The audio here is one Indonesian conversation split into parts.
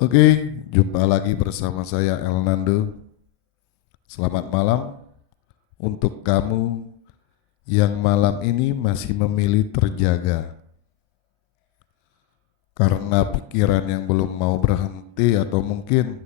Oke, jumpa lagi bersama saya Elnando. Selamat malam untuk kamu yang malam ini masih memilih terjaga. Karena pikiran yang belum mau berhenti atau mungkin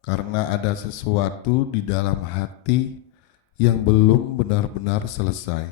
karena ada sesuatu di dalam hati yang belum benar-benar selesai.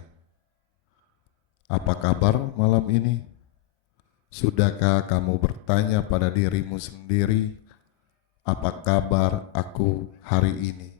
Apa kabar malam ini? Sudahkah kamu bertanya pada dirimu sendiri, apa kabar aku hari ini?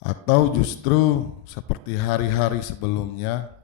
Atau justru seperti hari-hari sebelumnya,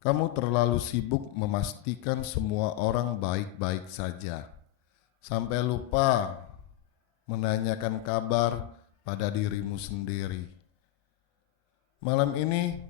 kamu terlalu sibuk memastikan semua orang baik-baik saja, sampai lupa menanyakan kabar pada dirimu sendiri. Malam ini,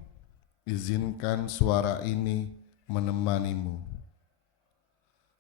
izinkan suara ini menemanimu.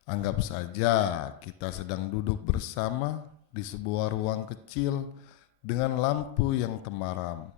Anggap saja kita sedang duduk bersama di sebuah ruang kecil dengan lampu yang temaram,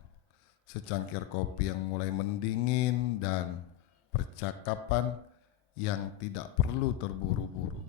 secangkir kopi yang mulai mendingin, dan percakapan yang tidak perlu terburu-buru.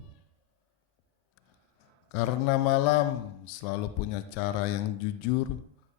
Karena malam selalu punya cara yang jujur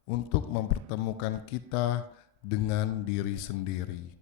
untuk mempertemukan kita dengan diri sendiri.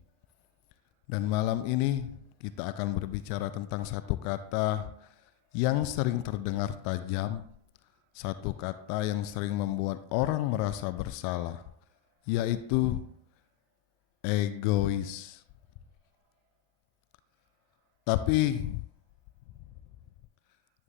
Dan malam ini kita akan berbicara tentang satu kata yang sering terdengar tajam, satu kata yang sering membuat orang merasa bersalah, yaitu egois. Tapi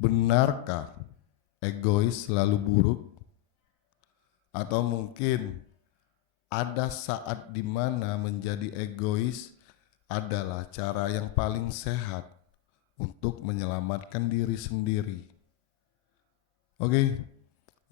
benarkah egois selalu buruk? Atau mungkin ada saat di mana menjadi egois adalah cara yang paling sehat untuk menyelamatkan diri sendiri. Oke,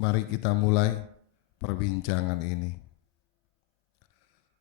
mari kita mulai perbincangan ini.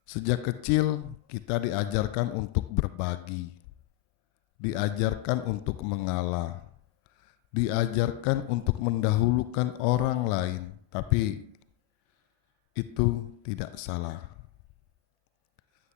Sejak kecil kita diajarkan untuk berbagi, diajarkan untuk mengalah, diajarkan untuk mendahulukan orang lain, tapi itu tidak salah.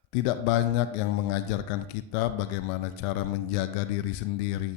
Tidak banyak yang mengajarkan kita bagaimana cara menjaga diri sendiri.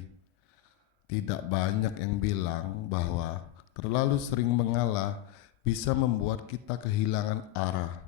Tidak banyak yang bilang bahwa terlalu sering mengalah bisa membuat kita kehilangan arah.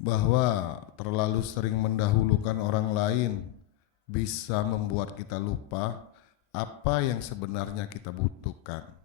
Bahwa terlalu sering mendahulukan orang lain bisa membuat kita lupa apa yang sebenarnya kita butuhkan.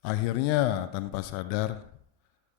Akhirnya tanpa sadar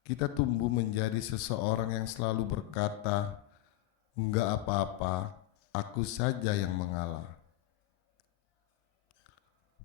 kita tumbuh menjadi seseorang yang selalu berkata, "Enggak apa-apa, aku saja yang mengalah."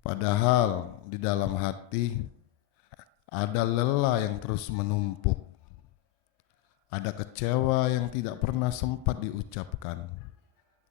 Padahal di dalam hati ada lelah yang terus menumpuk. Ada kecewa yang tidak pernah sempat diucapkan.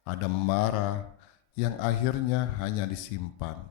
Ada marah yang akhirnya hanya disimpan.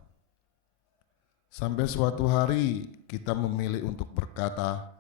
Sampai suatu hari kita memilih untuk berkata,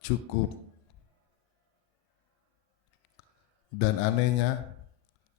"Cukup." Dan anehnya,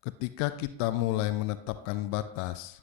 ketika kita mulai menetapkan batas,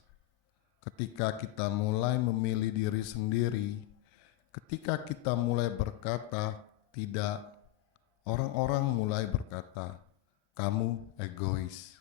ketika kita mulai memilih diri sendiri, ketika kita mulai berkata tidak, orang-orang mulai berkata, "Kamu egois."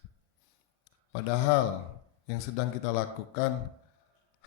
Padahal yang sedang kita lakukan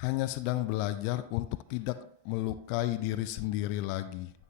hanya sedang belajar untuk tidak melukai diri sendiri lagi.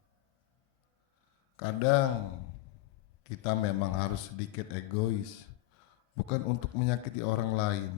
Kadang kita memang harus sedikit egois, bukan untuk menyakiti orang lain,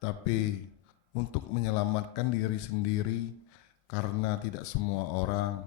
tapi untuk menyelamatkan diri sendiri, karena tidak semua orang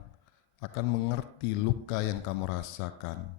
akan mengerti luka yang kamu rasakan.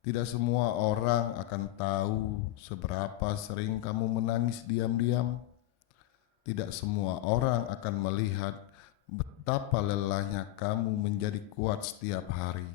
Tidak semua orang akan tahu seberapa sering kamu menangis diam-diam. Tidak semua orang akan melihat betapa lelahnya kamu menjadi kuat setiap hari.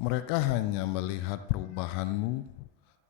Mereka hanya melihat perubahanmu,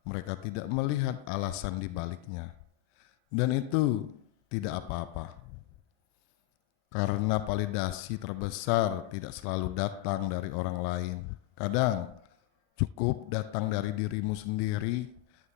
mereka tidak melihat alasan di baliknya. Dan itu tidak apa-apa. Karena validasi terbesar tidak selalu datang dari orang lain. Kadang cukup datang dari dirimu sendiri,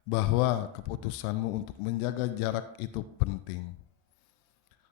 bahwa keputusanmu untuk menjaga jarak itu penting.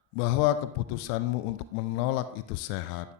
Bahwa keputusanmu untuk menolak itu sehat.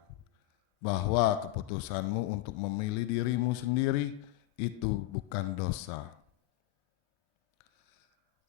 Bahwa keputusanmu untuk memilih dirimu sendiri itu bukan dosa.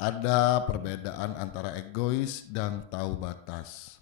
ada perbedaan antara egois dan tahu batas.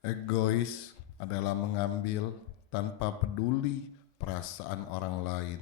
Egois adalah mengambil tanpa peduli perasaan orang lain.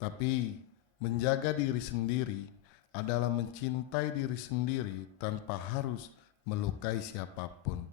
Tapi menjaga diri sendiri adalah mencintai diri sendiri tanpa harus melukai siapapun.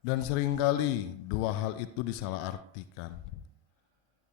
Dan seringkali dua hal itu disalahartikan.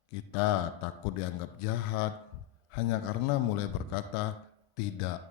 Kita takut dianggap jahat hanya karena mulai berkata tidak.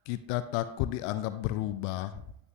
Kita takut dianggap berubah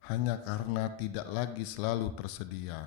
hanya karena tidak lagi selalu tersedia.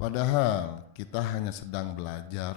Padahal kita hanya sedang belajar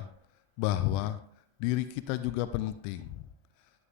bahwa diri kita juga penting,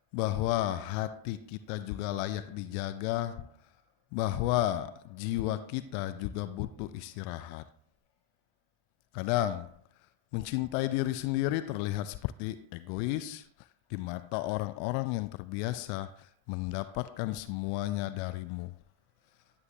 bahwa hati kita juga layak dijaga, bahwa jiwa kita juga butuh istirahat. Kadang mencintai diri sendiri terlihat seperti egois di mata orang-orang yang terbiasa mendapatkan semuanya darimu.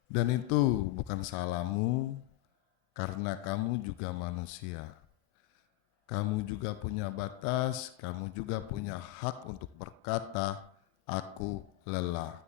Dan itu bukan salahmu, karena kamu juga manusia. Kamu juga punya batas, kamu juga punya hak untuk berkata, "Aku lelah."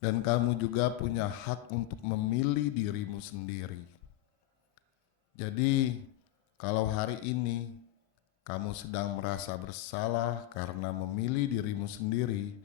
Dan kamu juga punya hak untuk memilih dirimu sendiri. Jadi, kalau hari ini kamu sedang merasa bersalah karena memilih dirimu sendiri,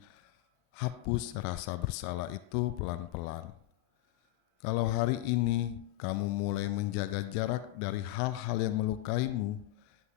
hapus rasa bersalah itu pelan-pelan. Kalau hari ini kamu mulai menjaga jarak dari hal-hal yang melukaimu,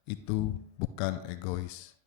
itu bukan egois,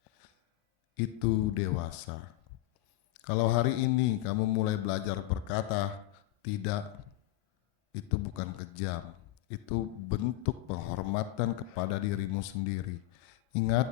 itu dewasa. Kalau hari ini kamu mulai belajar berkata tidak, itu bukan kejam, itu bentuk penghormatan kepada dirimu sendiri. Ingat,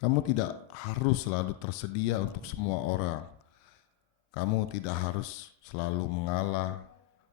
kamu tidak harus selalu tersedia untuk semua orang. Kamu tidak harus selalu mengalah,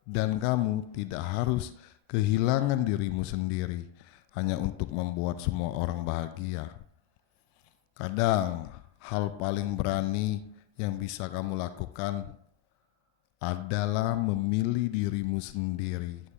dan kamu tidak harus kehilangan dirimu sendiri hanya untuk membuat semua orang bahagia. Kadang hal paling berani yang bisa kamu lakukan adalah memilih dirimu sendiri.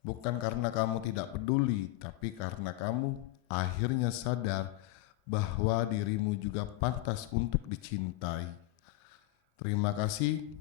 Bukan karena kamu tidak peduli, tapi karena kamu akhirnya sadar bahwa dirimu juga pantas untuk dicintai. Terima kasih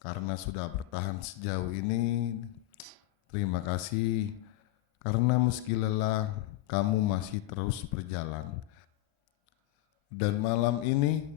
karena sudah bertahan sejauh ini. Terima kasih karena meski lelah, kamu masih terus berjalan. Dan malam ini,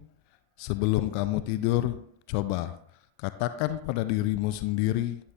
sebelum kamu tidur, coba katakan pada dirimu sendiri,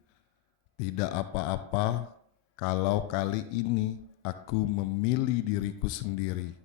tidak apa-apa kalau kali ini aku memilih diriku sendiri.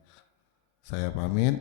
Saya pamit.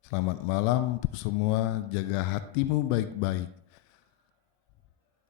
Selamat malam untuk semua. Jaga hatimu baik-baik.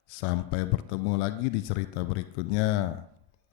Sampai bertemu lagi di cerita berikutnya.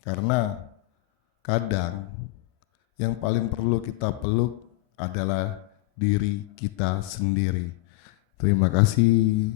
Karena kadang yang paling perlu kita peluk adalah diri kita sendiri. Terima kasih.